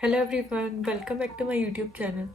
Hello everyone, welcome back to my YouTube channel.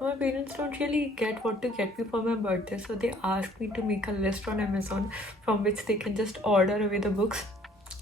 My parents don't really get what to get me for my birthday, so they asked me to make a list on Amazon from which they can just order away the books.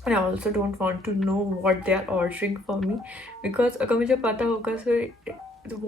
And I also don't want to know what they are ordering for me because अगर मुझे पता होगा so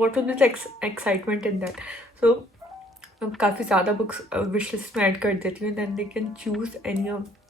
what will be the excitement in that. So अब काफ़ी ज़्यादा books wish list में add कर देती हूँ, then they can choose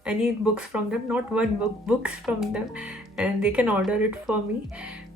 any books from them, not one book, books from them, and they can order it for me,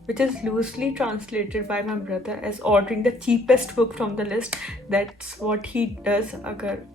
which is loosely translated by my brother as ordering the cheapest book from the list. That's what he does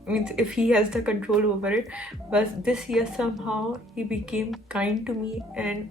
means if he has the control over it. But this year somehow he became kind to me and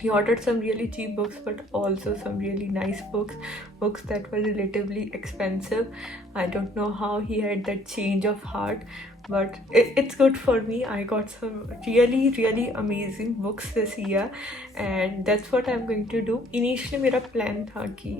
he ordered some really cheap books but also some really nice books that were relatively expensive. I don't know how he had that change of heart, but it's good for me. I got some really amazing books this year and that's what I'm going to do. Initially मेरा plan था कि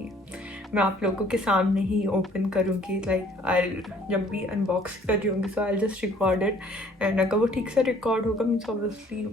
मैं आप लोगों के सामने ही open करूँगी, like I'll जब भी unbox कर रही होंगी so I'll just record it, and अगर वो ठीक से record होगा means obviously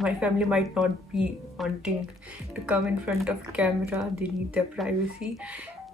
my family might not be wanting to come in front of camera. They need their privacy,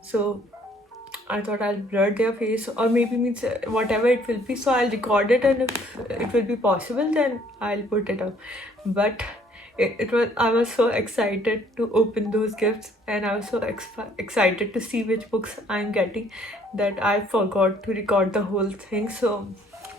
so I thought I'll blur their face, or maybe means whatever it will be, so I'll record it, and if it will be possible then I'll put it up. But I was so excited to open those gifts and I was so excited to see which books I'm getting that I forgot to record the whole thing. So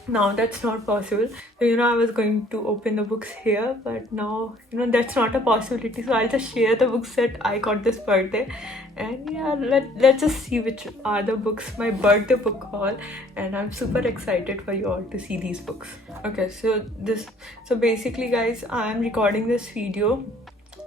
now that's not possible. So I was going to open the books here, but now that's not a possibility, so I'll just share the books that I got this birthday. And yeah, let's just see which are the books my birthday book haul, and I'm super excited for you all to see these books. Okay, so basically guys, I'm recording this video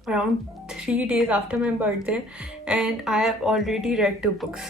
around 3 days after my birthday and I have already read 2 books.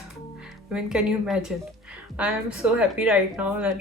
I mean, can you imagine? I am so happy right now that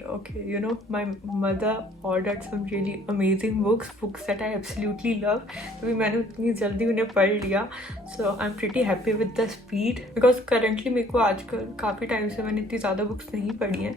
my mother ordered some really amazing books that I absolutely love. So मैंने उतनी जल्दी उन्हें पढ़ लिया. So I'm pretty happy with the speed because currently मेरे को आजकल काफ़ी टाइम से मैंने इतनी ज़्यादा books नहीं पढ़ी हैं.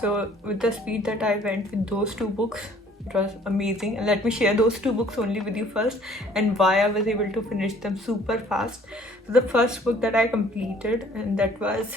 So with the speed that I went with those 2 books, it was amazing. And let me share those 2 books only with you first and why I was able to finish them super fast. So the first book that I completed, and that was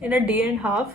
in a day and a half.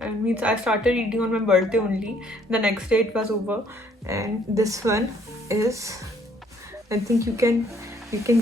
And means I started reading on my birthday only. The next day it was over. And this one is, I think you can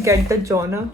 get the genre,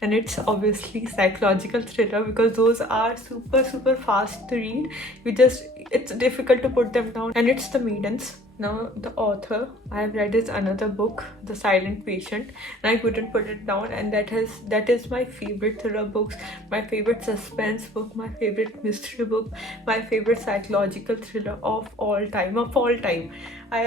and it's obviously psychological thriller because those are super fast to read. It's difficult to put them down, and it's the Maidens. Now the author I have read is another book, The Silent Patient, and I couldn't put it down, and that is my favorite thriller books, my favorite suspense book, my favorite mystery book, my favorite psychological thriller of all time. I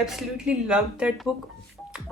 absolutely loved that book.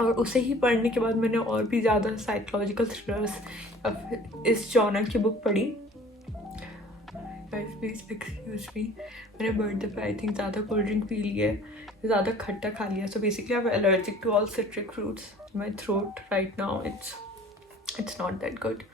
और उसे ही पढ़ने के बाद मैंने और भी ज़्यादा psychological thrillers इस जॉनर की बुक पढ़ी. गाइस प्लीज़ एक्सक्यूज मी, मैंने बर्थडे पे आई थिंक ज़्यादा कोल्ड ड्रिंक पी ली है, ज़्यादा खट्टा खा लिया. So basically I am allergic to all citric fruits. My throat right now it's not that good.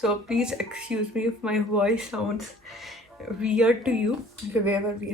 So please excuse me if my voice sounds weird to you.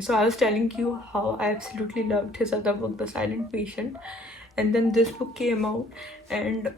So I was telling you how I absolutely loved his other book, The Silent Patient, and then this book came out and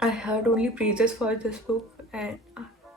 I heard only praises for this book, and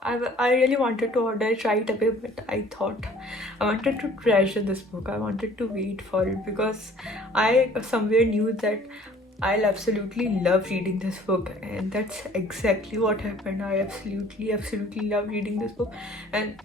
I really wanted to order it right away, but I thought I wanted to treasure this book. I wanted to wait for it because I somewhere knew that I'll absolutely love reading this book, and that's exactly what happened. I absolutely love reading this book. And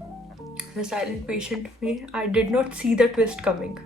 The Silent Patient, I did not see the twist coming.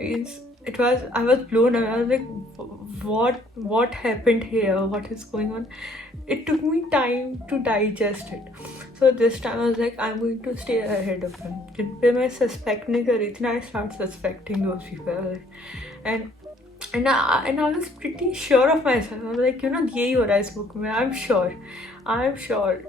I was blown away. I was like, what happened here? What is going on? It took me time to digest it. So this time I was like, I'm going to stay ahead of him. जिन पे मैं suspect नहीं कर रही थी, I start suspecting those people. And I was pretty sure of myself. I was like, यही हो रहा है इस book में. I'm sure.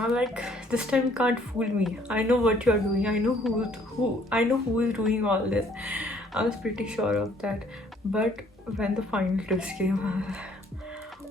I'm like, this time you can't fool me. I know what you're doing. I know who is doing all this. I was pretty sure of that. But when the final twist came,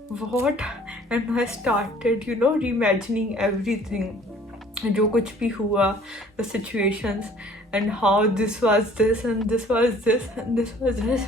what? And I started, reimagining everything. जो कुछ भी हुआ, the situations, and how this was this, and this was this, and this was this.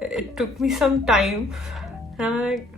It took me some time. And I'm like,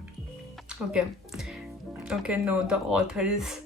Okay, no, the author is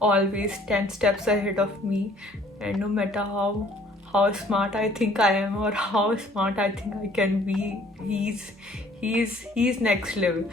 always 10 steps ahead of me, and no matter how smart I think I am or how smart I think I can be, he's next level.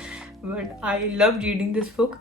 But I love reading this book,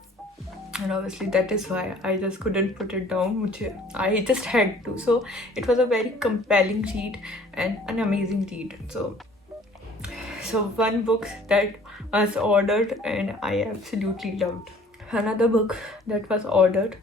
and obviously that is why I just couldn't put it down. I just had to. So it was a very compelling read and an amazing read. So one book that was ordered and I absolutely loved. Another book that was ordered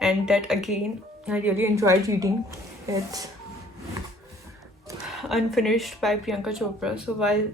and that again I really enjoyed reading, it's Unfinished by Priyanka Chopra. So while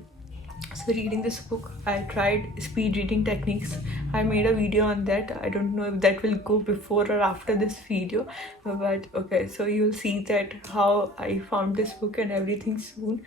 reading this book, I tried speed reading techniques. I made a video on that. I don't know if that will go before or after this video, but okay, so you'll see that how I found this book and everything soon.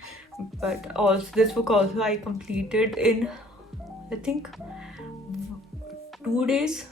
But also this book also I completed in, I think, 2 days.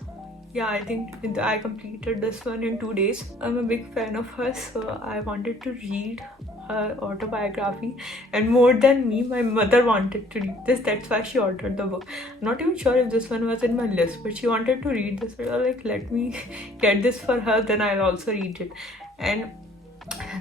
Yeah, I think I completed this one in 2 days. I'm a big fan of her, so I wanted to read her autobiography, and more than me, my mother wanted to read this. That's why she ordered the book. I'm not even sure if this one was in my list, but she wanted to read this. So I was like, let me get this for her, then I'll also read it. And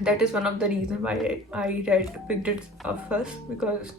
that is one of the reasons why I picked it up first, because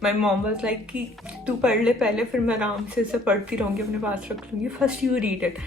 my mom was like कि तू पढ़ ले पहले, फिर मैं आराम से इसे पढ़ती रहूँगी, अपने पास रख लूँगी, first you read it.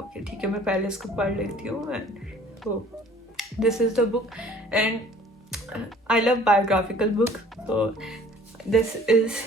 Okay ठीक है, मैं पहले इसको पढ़ लेती हूँ. And so this is the book, and I love biographical book. So this is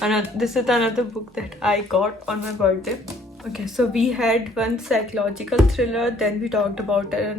another book that I got on my birthday. Okay, so we had one psychological thriller, then we talked about a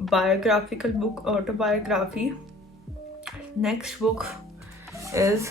biographical book, autobiography. Next book is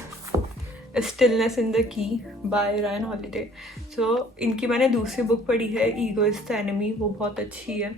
Stillness in the Key by Ryan Holiday. So इनकी मैंने दूसरी book पढ़ी है, Ego is the Enemy, वो बहुत अच्छी है.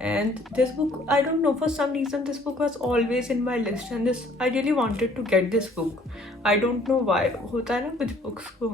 And this book, I don't know, for some reason this book was always in my list, and I really wanted to get this book. I don't know why. होता है ना कुछ books को,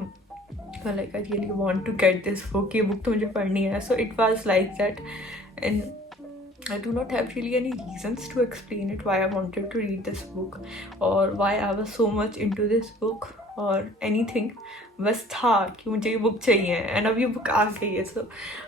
like I really want to get this book, ये book तो मुझे पढ़नी है. So it was like that, and I do not have really any reasons to explain it why I wanted to read this book or why I was so much into this book or anything. बस था कि मुझे ये book चाहिए, and अब ये book आ गई है. So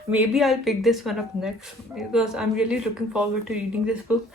maybe I'll pick this one up next because I'm really looking forward to reading this book.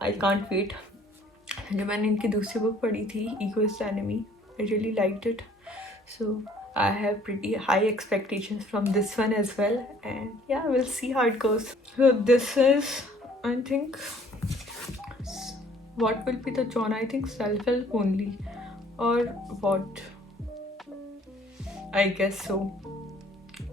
I can't wait. जब मैंने इनकी दूसरी book पढ़ी थी, Ego is the Enemy, I really liked it. So I have pretty high expectations from this one as well, and yeah, we'll see how it goes. So this is, I think, what will be the genre? I think self-help only, or what? I guess so.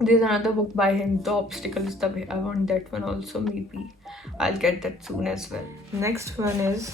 There's another book by him, The Obstacle is the Way. I want that one also. Maybe I'll get that soon as well. Next one is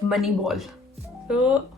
Moneyball. So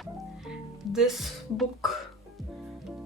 this book,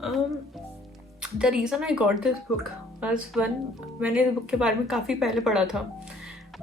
the reason I got this book was one, मैंने इस book के बारे में काफ़ी पहले पढ़ा था,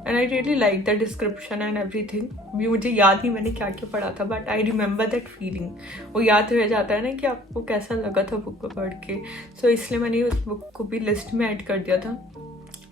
and I really liked the description and everything. भी मुझे याद नहीं मैंने क्या क्या पढ़ा था, but I remember that feeling. वो याद रह जाता है ना कि आपको कैसा लगा था बुक को पढ़ के. So इसलिए मैंने उस बुक को भी लिस्ट में ऐड कर दिया था.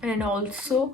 And also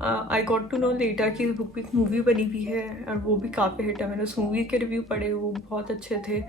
I got to know later कि इस बुक की एक मूवी बनी हुई है और वो भी काफ़ी हिट है. मैंने उस मूवी के रिव्यू पढ़े, वो बहुत अच्छे थे.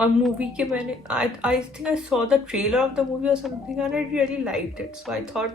और मूवी के मैंने I think I saw the trailer of the movie or something and I really liked it. So I thought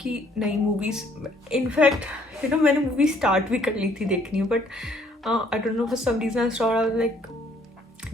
कि नई मूवीज़, इनफैक्ट मैंने मूवी स्टार्ट भी कर ली थी देखनी, but I don't know for some reason I was like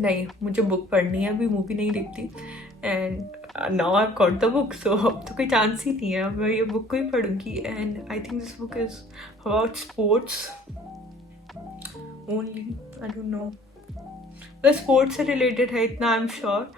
नहीं, मुझे बुक पढ़नी है, अभी मूवी नहीं देखती. And now I got the book, so अब तो कोई चांस ही नहीं है, अब मैं ये बुक को ही पढ़ूंगी. And I think this book is about sports only. I don't know, बस स्पोर्ट्स से रिलेटेड है इतना आई एम श्योर.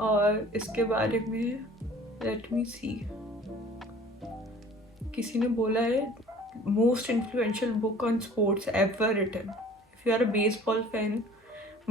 और इसके बारे में लेट मी सी, किसी ने बोला है most influential book on sports ever written. If you are a baseball fan,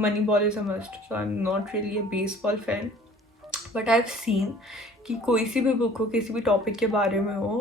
Moneyball is a must. So I'm not really a baseball fan, but I've seen कि कोई सी भी बुक हो, किसी भी टॉपिक के बारे में हो,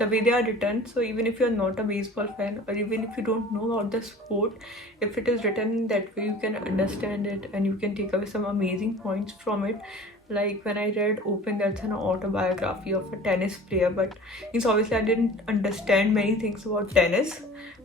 the way they are written, so even if you're not a baseball fan or even if you don't know about the sport, if it is written in that way, you can understand it and you can take away some amazing points from it. Like when I read Open, that's an autobiography of a tennis player, but it's obviously I didn't understand many things about tennis,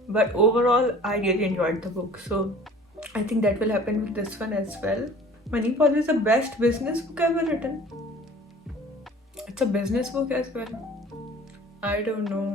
but overall I really enjoyed the book. So I think that will happen with this one as well. Moneyball is the best business book ever written. It's a business book as well. I don't know.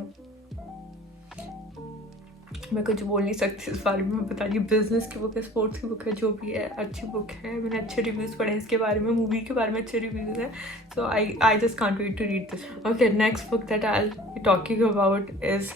मैं कुछ बोल नहीं सकती इस बारे में, बता रही बिजनेस की बुक है, स्पोर्ट्स की बुक है, जो भी है अच्छी बुक है. मैंने अच्छे रिव्यूज़ पढ़े हैं इसके बारे में, मूवी के बारे में अच्छे रिव्यूज़ हैं. So I just can't wait to read this. Okay, next book that I will be talking about is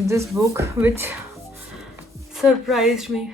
this book which surprised me.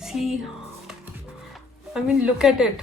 See, I mean, look at it.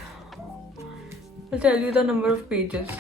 I'll tell you the number of pages.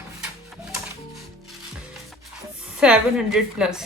700 plus.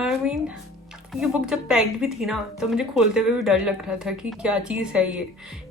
I mean, ये book जब packed भी थी ना, तो मुझे खोलते हुए भी डर लग रहा था कि क्या चीज़ है ये,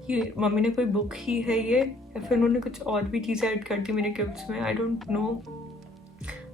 कि मम्मी ने कोई बुक ही है ये, या फिर उन्होंने कुछ और भी चीज़ें ऐड कर दी मेरे गिफ्ट्स में. आई don't no.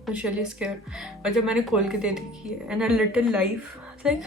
I really scared. और जब मैंने खोल के दे देखी है, and a little life, like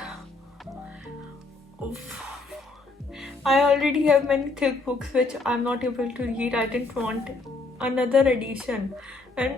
I already have many thick books which I'm not able to read. I didn't want another edition. And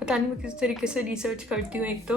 पता नहीं मैं किस तरीके से रिसर्च करती हूँ. एक तो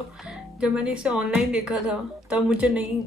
जब मैंने इसे ऑनलाइन देखा था तब मुझे नहीं,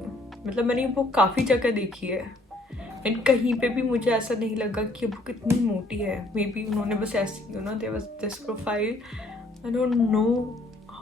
मतलब मैंने ये बुक काफ़ी जगह देखी है, एंड कहीं पे भी मुझे ऐसा नहीं लगा कि ये बुक इतनी मोटी है. मे बी उन्होंने बस ऐसी, you know, there was this profile. I don't know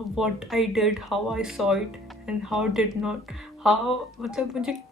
what I did, how I saw it and how did not, how, मतलब मुझे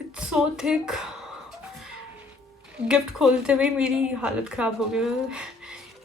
इट्स सो थिक. गिफ्ट खोलते हुए मेरी हालत ख़राब हो गई,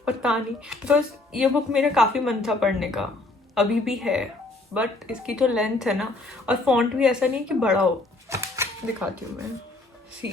पता नहीं. बिकॉज ये बुक मेरा काफ़ी मन था पढ़ने का, अभी भी है, बट इसकी जो लेंथ है ना, और फॉन्ट भी ऐसा नहीं कि बड़ा हो. दिखाती हूँ मैं. See,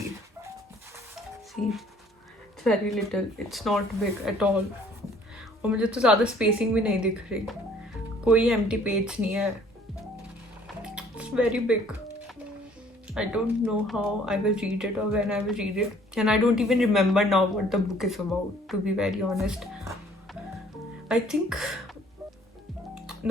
it's very little, it's not big at all. और मुझे तो ज़्यादा स्पेसिंग भी नहीं दिख रही, कोई एम्प्टी पेज नहीं है. It's very big. I don't know how I will read it or when I will read it, and I don't even remember now what the book is about, to be very honest. I think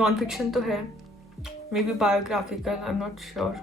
non-fiction तो है, maybe biographical, I'm not sure,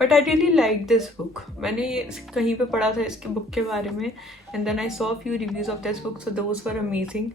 but I really liked this book. मैंने ये कहीं पे पढ़ा था इसके book के बारे में, and then I saw a few reviews of this book, so those were amazing.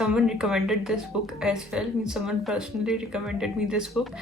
Someone recommended this book as well. I mean, someone personally recommended me this book,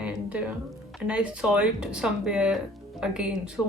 and I saw it somewhere again. So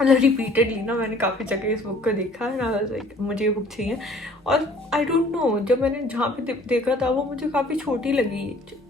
मतलब repeatedly ना मैंने काफ़ी जगह इस book को देखा है ना, लाइक मुझे ये बुक चाहिए. और आई डोंट नो, जब मैंने जहाँ पे देखा था वो मुझे काफ़ी छोटी लगी,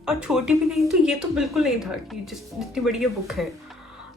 और छोटी भी नहीं तो ये तो बिल्कुल नहीं था कि जितनी बड़ी ये बुक है.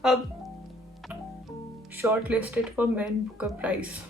अब short listed for man book price.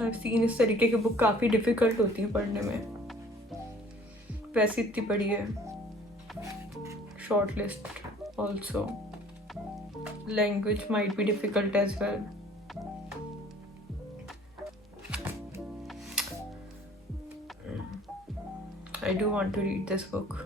I seen इस तरीके की बुक काफ़ी डिफ़िकल्ट होती है पढ़ने में, वैसे इतनी बड़ी है. Shortlist also. Language might be difficult as well. I do want to read this book,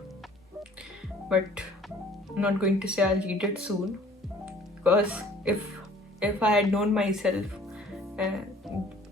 but I'm not going to say I'll read it soon, because if I had known myself,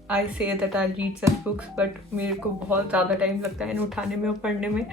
I say that I'll read such books, but मेरे को बहुत ज़्यादा time लगता है उठाने में और पढ़ने में.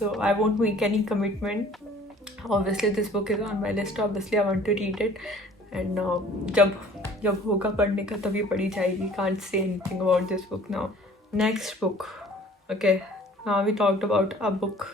So I won't make any commitment. Obviously this book is on my list. Obviously I want to read it, and जब होगा पढ़ने का तभी पढ़ी जाएगी. Can't say anything about this book now. Next book. Okay, now we talked about a book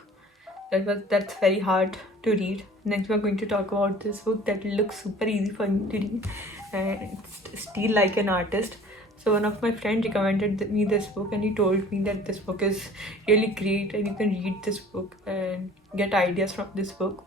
that's very hard to read. Next we're going to talk about this book that looks super easy for me to read, and it's Steal Like an Artist. So one of my friends recommended me this book, and he told me that this book is really great and you can read this book and get ideas from this book.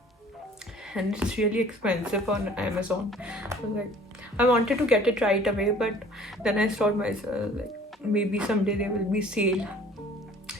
And it's really expensive on Amazon. So like, I wanted to get it right away, but then I thought myself like maybe someday there will be sale.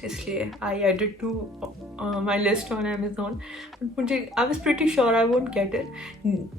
इसलिए I added to my list on Amazon. I was pretty sure I won't get it,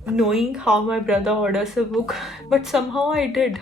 knowing how my brother orders a book, but somehow I did.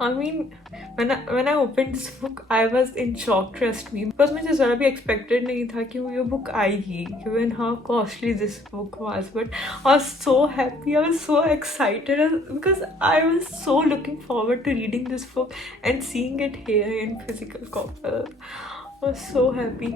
I mean, when I opened this book, I was in shock, trust me, because मुझे ज़रा भी expected नहीं था कि ये book आएगी, given how costly this book was. But I was so happy, I was so excited, because I was so looking forward to reading this book and seeing it here in physical copy. I was so happy.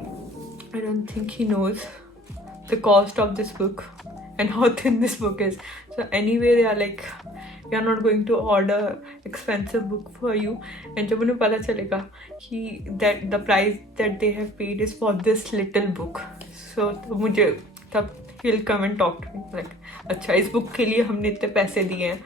I don't think he knows the cost of this book and how thin this book is. So anyway, they are like, we are not going to order expensive book for you. And जब उन्हें पता चलेगा कि that the price that they have paid is for this little book, so मुझे तब he will come and talk to me like, अच्छा इस book के लिए हमने इतने पैसे दिए हैं,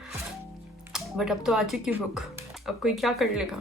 बट अब तो आ चुकी बुक, अब कोई क्या कर लेगा.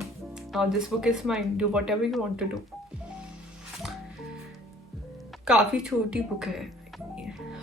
Now this book is mine, do whatever you want to do. काफ़ी छोटी बुक है,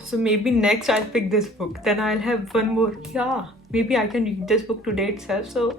so maybe next I'll pick this book, then I'll have one more. Yeah, maybe I can read this book today itself. So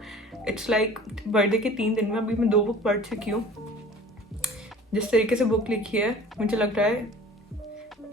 it's like birthday के 3 दिन में अभी मैं 2 book पढ़ चुकी हूँ. जिस तरीके से बुक लिखी है मुझे लग रहा है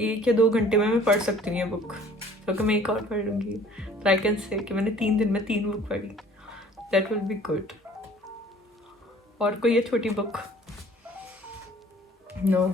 1 या 2 घंटे में मैं पढ़ सकती हूँ ये बुक. तो अगर मैं एक और पढ़ लूँगी तो आई कैन से कि मैंने 3 दिन में 3 बुक पढ़ी. That will be good. और कोई ये छोटी बुक? नो,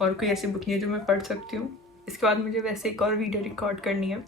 और कोई ऐसी बुक नहीं है जो मैं पढ़ सकती हूँ. इसके बाद मुझे वैसे एक और वीडियो रिकॉर्ड करनी है,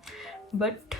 but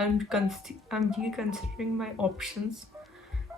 I'm reconsidering my options.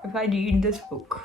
If I read this book,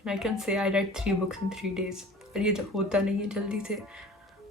and I can say I read 3 books in 3 days. पर ये होता नहीं है जल्दी से,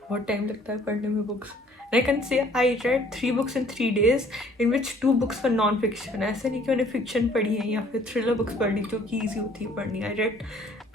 बहुत टाइम लगता है पढ़ने में books. And I can say I read 3 books in 3 days, in which 2 books were non-fiction. ऐसा नहीं कि मैंने fiction पढ़ी है या फिर thriller books पढ़ ली जो कि easy होती है पढ़नी. I read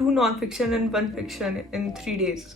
2 non-fiction and 1 fiction in 3 days.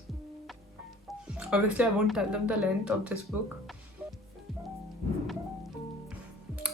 Obviously, I won't tell them the length of this book.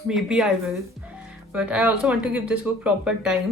Maybe I will, but I also want to give this book proper time.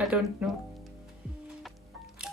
I don't know.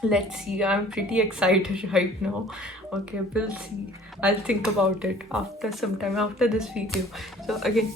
Let's see. I'm pretty excited right now. Okay, we'll see. I'll think about it after some time, after this video. So again,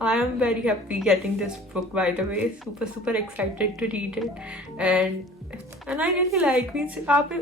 I am very happy getting this book, by the way. Super excited to read it, and I really like. Means आप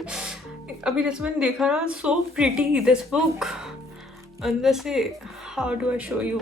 अभी जैसे मैंने देखा ना, so pretty this book. अंदर से, how do I show you?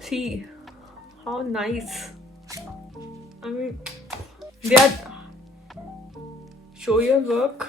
See how nice. I mean, they are show your work.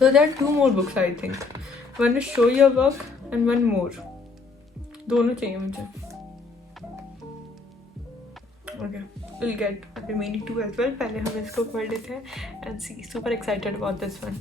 So there are 2 more books, I think. One is show your work and one more. दोनों चाहिए मुझे. Okay, we'll get remaining 2 as well. पहले हम इसको पढ़ लेते हैं and see. Super excited about this one.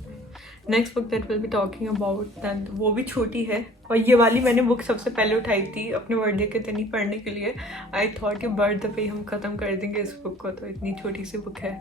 Next book that will be talking about, then वो भी छोटी है. और ये वाली मैंने बुक सबसे पहले उठाई थी अपने बर्थडे के दिन ही पढ़ने के लिए. आई थॉट कि बर्थडे पे ही हम ख़त्म कर देंगे इस बुक को, तो इतनी छोटी सी बुक है.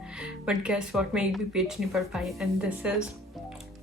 बट गेस व्हाट, मैं एक भी पेज नहीं पढ़ पाई. And this is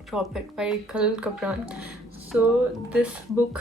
prophet by Kahlil Gibran. So this book,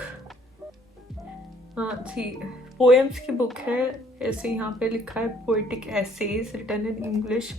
हाँ सी, पोएम्स की बुक है. ऐसे यहाँ पे लिखा है poetic essays written in English.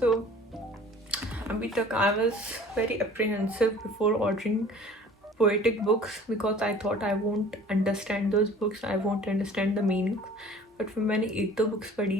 So अभी तक I was very apprehensive before ordering poetic books because I thought I won't understand those books, I won't understand the meaning. But फिर मैंने 1-2 books पढ़ी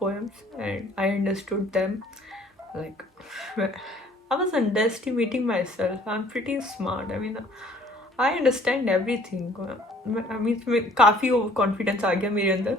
poems and I understood them. Like I was underestimating myself. I'm pretty smart. I mean, I understand everything. I mean, काफ़ी over confidence आ गया मेरे अंदर.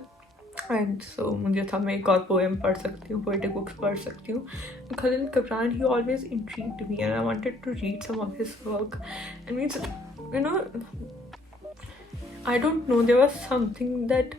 And so मुझे था मैं एक और पोएम पढ़ सकती हूँ, पोएटिक बुक्स पढ़ सकती हूँ. Kahlil Gibran, he always intrigued me and I wanted to read some of his work. And means, you know, I don't know, there was something that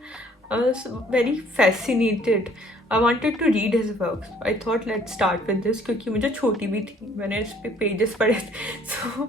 I was very fascinated. I wanted to read his works. I thought let's start with this क्योंकि मुझे छोटी भी थी, मैंने इस पे pages पढ़े थे. So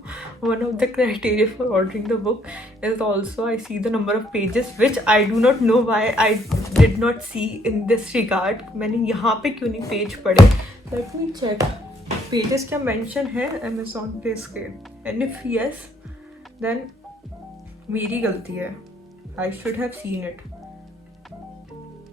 one of the criteria for ordering the book is also I see the number of pages, which I do not know why I did not see in this regard. मैंने यहाँ पे क्यों नहीं page पढ़े. Let me check. Pages क्या mention है Amazon पे इसके? And if yes, then मेरी गलती है. I should have seen it.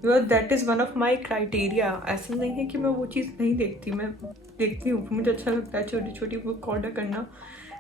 That is one of my criteria. ऐसा नहीं है कि मैं वो चीज़ नहीं देखती, मैं देखती हूँ. मुझे अच्छा लगता है छोटी छोटी बुक ऑर्डर करना.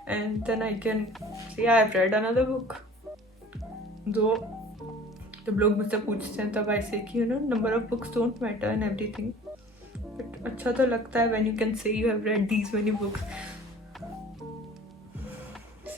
And then I can say I have read another book. Though जब लोग मुझसे पूछते हैं तब ऐसे कि you know number of books don't matter in everything, but अच्छा तो लगता है when you can say you have read these many books.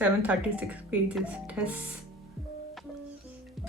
736 pages.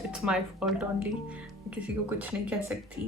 It's my fault only. किसी को कुछ नहीं कह सकती.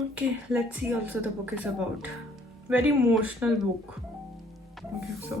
Okay, let's see also the book is about very emotional book. Okay, so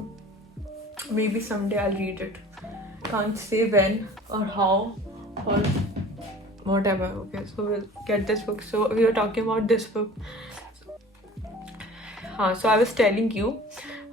may be someday I read it. Can't say when और how और whatever. Okay, so we'll get this book. So we were talking about this book. So I was telling you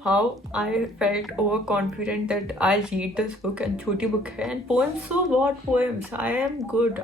how I felt overconfident that I'll read this book, and छोटी book है and poems. So what poems? I am good.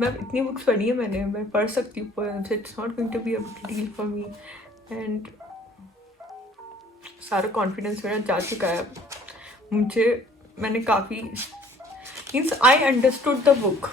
मैं इतनी books पढ़ी है मैं पढ़ सकती हूँ poems. It's not going to be a big deal for me. And सारा कॉन्फिडेंस मेरा जा चुका है। मैंने काफ़ी means I understood the book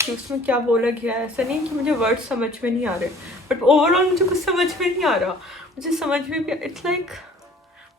कि उसमें क्या बोला गया है। ऐसा नहीं कि मुझे वर्ड समझ में नहीं आ रहे, बट ओवरऑल मुझे कुछ समझ में नहीं आ रहा। मुझे समझ में भी इट्स लाइक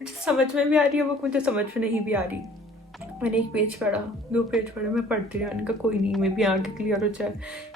मुझे समझ में भी आ रही है बुक, मुझे समझ में नहीं भी आ रही। मैंने 1 पेज पढ़ा, 2 पेज पढ़े, मैं पढ़ती रही। मैंने कहा कोई नहीं, मैं भी आगे क्लियर हो जाए,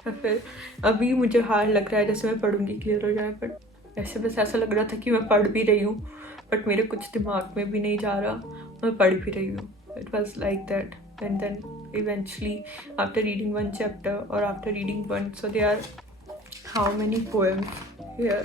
या फिर अभी मुझे हार्ड लग रहा है जैसे मैं पढ़ूंगी क्लियर हो जाए। बट ऐसे बस ऐसा लग रहा था कि मैं पढ़ भी रही हूँ, बट मेरे कुछ दिमाग में भी नहीं जा रहा, मैं पढ़ भी रही हूँ। It was like that. And then eventually, after reading one chapter or after reading one, so there are how many poems here?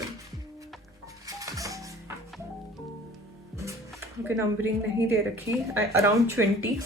Okay, numbering नहीं दे रखी, अराउंड 20।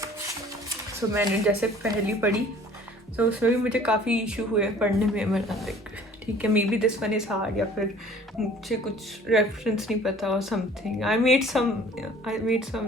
सो मैंने जैसे पहली पढ़ी, सो उसमें भी मुझे काफ़ी इशू हुए पढ़ने में। मतलब लाइक ठीक है, maybe this one is hard, या फिर मुझे कुछ रेफरेंस नहीं पता और something. I made some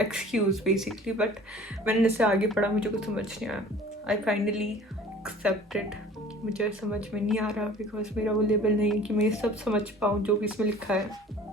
excuse basically. But मैंने जैसे आगे पढ़ा, मुझे कुछ समझ नहीं आया। आई फाइनली एक्सेप्टेड कि मुझे समझ में नहीं आ रहा, बिकॉज मेरा वो लेवल नहीं है कि मैं सब समझ पाऊँ जो भी इसमें लिखा है।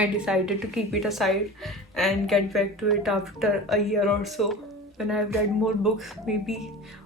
I decided to keep it aside and get back to it after a year or so, when I've read more books, maybe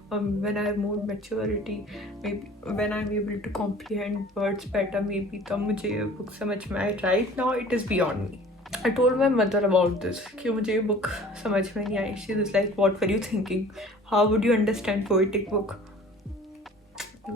when I have more maturity, maybe when I'm able to comprehend words better, maybe तब मुझे ये book समझ में आए। Right now it is beyond me. I told my mother about this कि मुझे ये book समझ में नहीं आई। She was like, what were you thinking? How would you understand poetic book?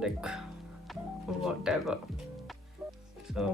Like whatever. So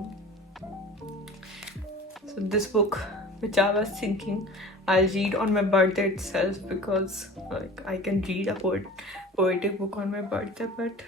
this book, which I was thinking I'll read on my birthday itself, because like I can read a poetic book on my birthday, but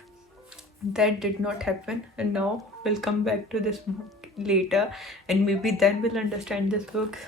that did not happen. And now we'll come back to this book later, and maybe then we'll understand this book.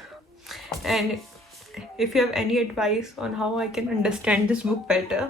And if you have any advice on how I can understand this book better,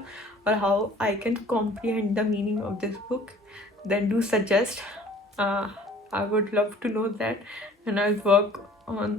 or how I can comprehend the meaning of this book, then do suggest. I would love to know that, and I'll work on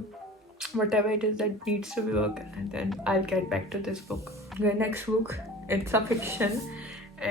whatever it is that needs to be worked, and then I'll get back to this book. The next book, it's a fiction,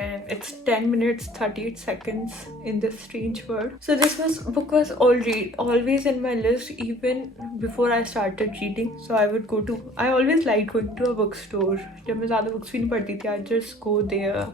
and it's 10 minutes 38 seconds in this strange world. So this book was always in my list even before I started reading. So I always liked going to a bookstore. जब मैं ज़्यादा books भी नहीं पढ़ती थी, I just go there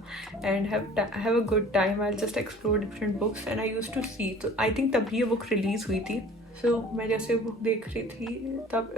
and have a good time. I'll just explore different books, and I used to see. So I think तभी ये book release हुई थी. So मैं जैसे book देख रही थी, तब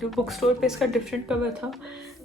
जो बुक स्टोर पे इसका डिफरेंट कवर था,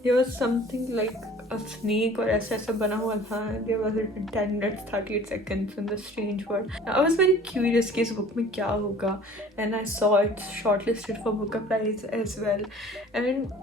there was something like a snake और ऐसा बना हुआ था. There was 10 minutes 38 seconds in the strange world. I was very curious कि इस बुक में क्या होगा, and I saw it shortlisted for Booker Prize as well. And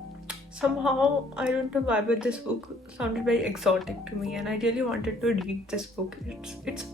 somehow, I don't know why, but this book sounded very exotic to me, and I really wanted to read this book. It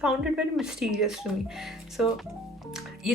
sounded very mysterious to me. So ये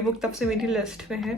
book तब से मेरी list में है.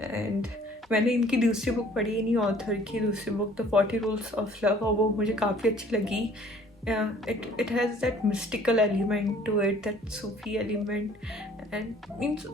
And मैंने इनकी दूसरी book पढ़ी, इन्हीं ऑथर की दूसरी book, the 40 rules of love, और वो मुझे काफ़ी अच्छी लगी. it has that mystical element to it, that Sufi element, and means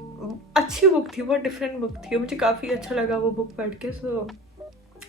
अच्छी बुक थी, बहुत डिफरेंट बुक थी, मुझे काफ़ी अच्छा लगा वो बुक पढ़ के. So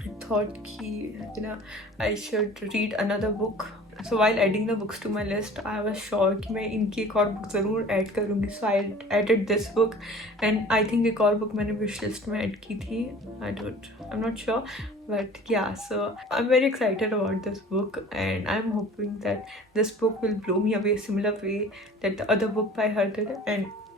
I thought कि I should read another book. So while adding the books to my list, I was sure कि मैं इनकी एक और book ज़रूर add करूँगी. So I added this book, and I think एक और book मैंने wish list में add की थी. I'm not sure, but yeah. So I'm very excited about this book, and I'm hoping that this book will blow me away similar way that the other book by her did, and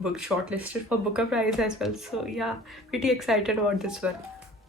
book shortlisted for Booker Prize as well. So yeah, pretty excited about this one.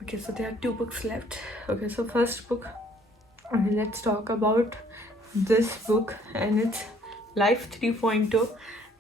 Okay, so there are 2 books left. Okay, so first book, let's talk about this book, and it's Life 3.0.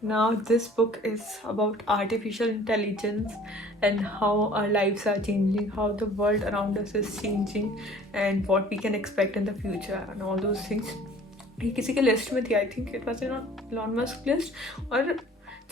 Now this book is about artificial intelligence and how our lives are changing, how the world around us is changing, and what we can expect in the future and all those things. ये किसी के list में थी, I think it was in Elon Musk list, और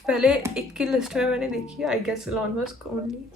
पहले एक की list में मैंने देखी, I guess Elon Musk only,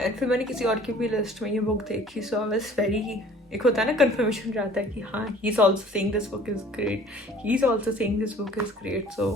and फिर मैंने किसी और की भी लिस्ट में ये बुक देखी. सो आई वाज वेरी, एक होता है ना कन्फर्मेशन रहता है कि हाँ, he is also saying this book is great, he is also saying this book is great. So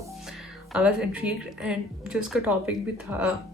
I was intrigued, and जो इसका टॉपिक भी था,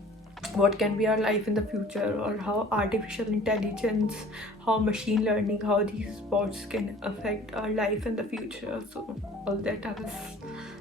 what can be our life in the future, or how artificial intelligence, how machine learning, how these bots can affect our life in the future. So all that, I was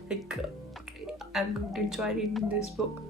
like, okay, I'm going to enjoy reading this book.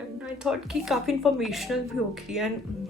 and I thought कि काफ़ी informational भी होगी and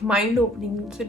mind opening. So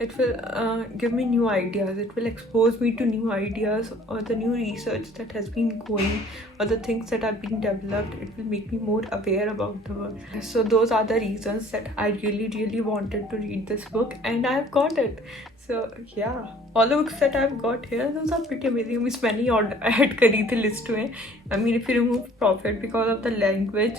it will give me new ideas. It will expose me to new ideas or the new research that has been going or the things that have been developed. It will make me more aware about the world. So those are the reasons that I really wanted to read this book, and I've got it. So yeah, all the books that I've got here, those are pretty amazing. Miss many और add करी थी list में. I mean, if you remove Prophet because of the language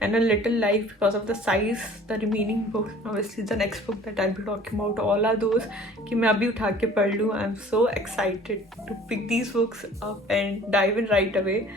and A Little Life because of the size, the remaining books, obviously the next book that I'll be talking about, all are those कि मैं अभी उठा के पढ़ लूँ. I'm so excited to pick these books up and dive in right away.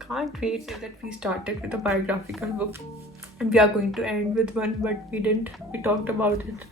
Can't wait that we started with a biographical book. And we are going to end with one, but we didn't. We talked about it.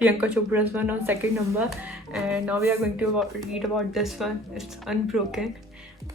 Priyanka Chopra's one on second number, and now we are going to read about this one. It's Unbroken.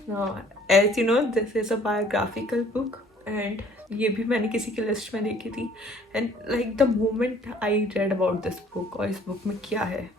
Now, as you know, this is a biographical book, and ये भी मैंने किसी की list में देखी थी. And like the moment I read about this book और इस book में क्या है,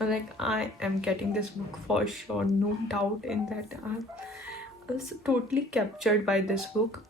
I'm like, I am getting this book for sure, no doubt in that. I was totally captured by this book.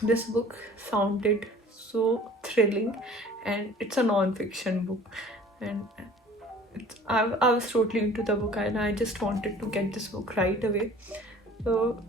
This book sounded so thrilling, and it's a non-fiction book, and I was totally into the book, and I just wanted to get this book right away. So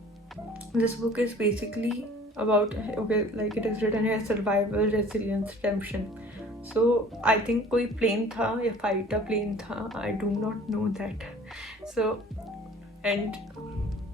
this book is basically about, okay, like it is written here, survival, resilience, redemption. So I think कोई plane था या fighter plane था, I do not know that. So, and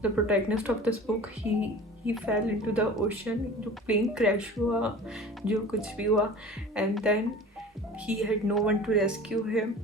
the protagonist of this book, he fell into the ocean. जो plane crash हुआ, जो कुछ भी हुआ, and then he had no one to rescue him.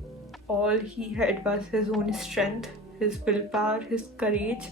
All he had was his own strength, his willpower, his courage,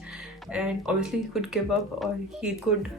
and obviously he could give up or he could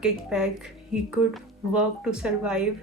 kick back. He could work to survive.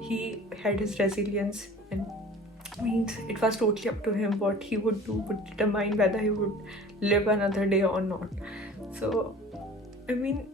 He had his resilience, and means it was totally up to him what he would do, would determine whether he would live another day or not. So I mean,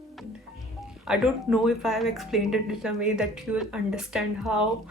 I don't know if I have explained it in a way that you will understand how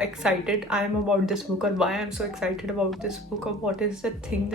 excited I am about this book, or why I am so excited about this book, or what is the thing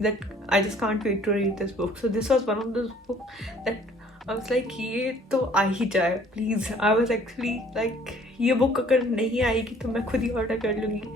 that I just can't wait to read this book. So this was one of those books that I was like, ये तो आ ही जाए please. I was actually like, ये book अगर नहीं आएगी तो मैं खुद ही order कर लूँगी.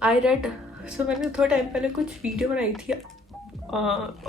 I read, so मैंने थोड़ा टाइम पहले कुछ वीडियो बनाई थी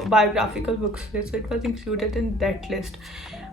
biographical books, so it was included in that list,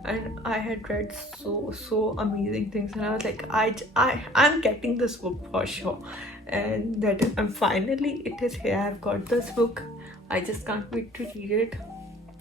and I had read so amazing things, and I was like, I'm getting this book for sure, and that is, and finally it is here. I've got this book. I just can't wait to read it.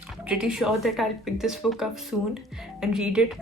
I'm pretty sure that I'll pick this book up soon and read it.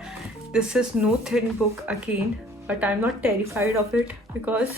This is no thin book again, but I'm not terrified of it because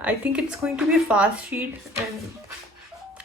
I think it's going to be a fast read, and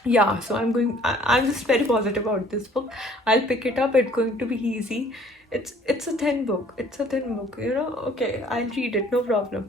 yeah, so I'm just very positive about this book. I'll pick it up. It's going to be easy. It's a thin book. You know. Okay, I'll read it, no problem.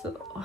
So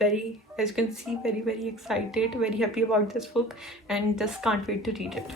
very, as you can see, very excited, very happy about this book, and just can't wait to read it.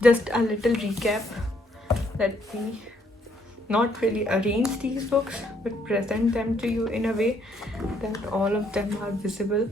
Just a little recap. Let me not really arrange these books, but present them to you in a way that all of them are visible.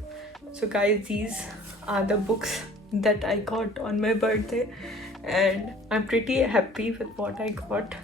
So guys, these are the books that I got on my birthday, and I'm pretty happy with what I got.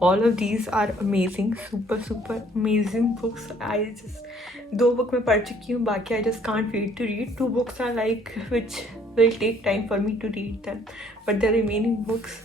All of these are amazing, super amazing books. I just, 2 books मैं पढ़ चुकी हूँ, बाकी I just can't wait to read. 2 books are like which will take time for me to read them, but the remaining books,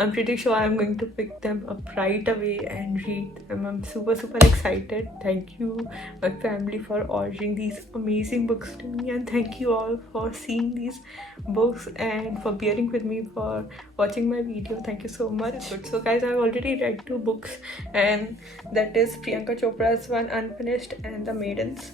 I'm pretty sure I'm going to pick them up right away and read them. I'm super excited. Thank you, my family, for ordering these amazing books to me, and thank you all for seeing these books and for bearing with me, for watching my video. Thank you so much. So guys, I've already read 2 books, and that is Priyanka Chopra's one, Unfinished, and The Maidens.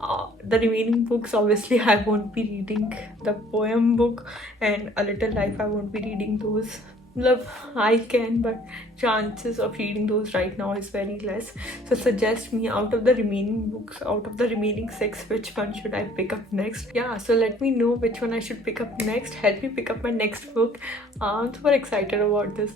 The remaining books, obviously I won't be reading. The poem book and A Little Life, I won't be reading those. Love, I can, but chances of reading those right now is very less. So suggest me, out of the remaining books, out of the remaining 6, which one should I pick up next? Yeah, so let me know which one I should pick up next. Help me pick up my next book. I'm super excited about this.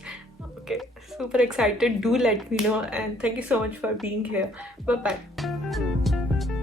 Okay, super excited. Do let me know, and thank you so much for being here. Bye bye.